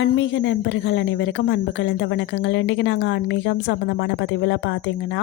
ஆன்மீக நண்பர்கள் அனைவருக்கும் அன்பு கலந்த வணக்கங்கள். இன்றைக்கி நாங்கள் ஆன்மீகம் சம்மந்தமான பதிவில் பார்த்தீங்கன்னா,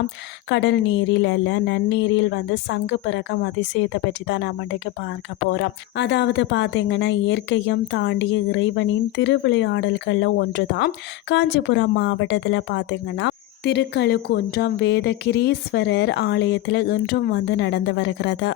கடல் நீரில் அல்ல நன்னீரில் சங்கு பிறக்கம் அதிசயத்தை பற்றி தான் நாம் இன்றைக்கு பார்க்க போகிறோம். அதாவது பார்த்தீங்கன்னா, இயற்கையும் தாண்டிய இறைவனின் திருவிளையாடல்களில் ஒன்று தான் காஞ்சிபுரம் மாவட்டத்தில் பார்த்தீங்கன்னா திருக்கழுக்குன்றம் வேதகிரீஸ்வரர் ஆலயத்தில் இன்றும் நடந்து வருகிறது.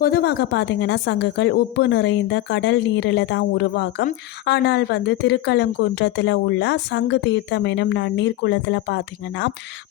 பொதுவாக பார்த்தீங்கன்னா சங்குகள் உப்பு நிறைந்த கடல் நீரில் தான் உருவாகும். ஆனால் திருக்கழுக்குன்றத்தில் உள்ள சங்கு தீர்த்தம் எனும் நன்னீர் குளத்தில் பார்த்தீங்கன்னா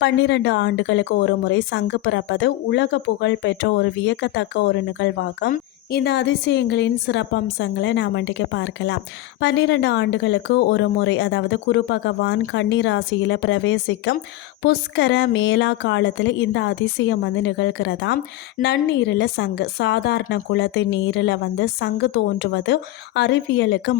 12 ஆண்டுகளுக்கு ஒரு முறை சங்கு பிறப்பது உலக புகழ் பெற்ற ஒரு வியக்கத்தக்க ஒரு நிகழ்வாகும். இந்த அதிசயங்களின் சிறப்பம்சங்களை நாம் இன்றைக்கு பார்க்கலாம். 12 ஆண்டுகளுக்கு ஒரு முறை, அதாவது குரு பகவான் கன்னி ராசியில் பிரவேசிக்கும் புஷ்கர மேலா காலத்தில் இந்த அதிசயம் நிகழ்கிறதாம். நன்னீரில் சங்கு, சாதாரண குளத்தின் நீரில் சங்கு தோன்றுவது அறிவியலுக்கு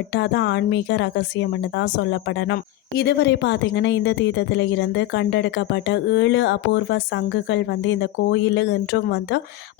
எட்டாத ஆன்மீக ரகசியம்னு தான் சொல்லப்படணும். இதுவரை பார்த்தீங்கன்னா இந்த தீர்த்தத்தில் இருந்து கண்டெடுக்கப்பட்ட 7 அபூர்வ சங்குகள் இந்த கோயிலில் இன்றும்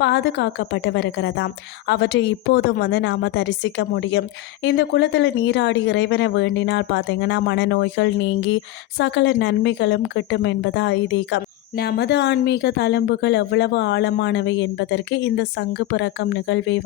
பாதுகாக்கப்பட்டு வருகிறதாம். அவற்றை இப்போதும் நாம் தரிசிக்க முடியும். இந்த குளத்தில் நீராடி இறைவனை வேண்டினால் பார்த்தீங்கன்னா மனநோய்கள் நீங்கி சகல நன்மைகளும் கிட்டும் என்பது ஐதீகம். நமது ஆன்மீக தழும்புகள் எவ்வளவு ஆழமானவை என்பதற்கு இந்த சங்கு பிறக்கம் நிகழ்வே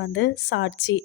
சாட்சி.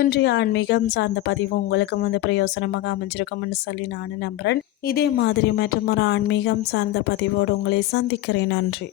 இன்றைய ஆன்மீகம் சார்ந்த பதிவு உங்களுக்கு பிரயோசனமாக அமைஞ்சிருக்கும்னு சொல்லி நான் நம்புகிறேன். இதே மாதிரி மற்றும் ஒரு ஆன்மீகம் சார்ந்த பதிவோடு உங்களை சந்திக்கிறேன். நன்றி.